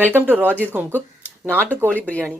Welcome to Rajith home cook. நாட்டுக்கோழி பிரியாணி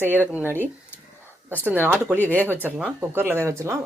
செய்கிறதுக்கு முன்னாடி ஃபஸ்ட்டு இந்த நாட்டுக்கோழி வேக வச்சிடலாம். குக்கரில் வேக வச்சிடலாம்.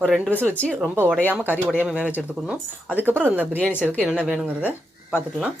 ஒரு 2 விசில் வச்சு ரொம்ப கறி உடையாமல் வேக வச்சு எடுத்துக்கணும். அதுக்கப்புறம் இந்த பிரியாணி செய்யறதுக்கு என்னென்ன வேணுங்கிறத பார்த்துக்கலாம்.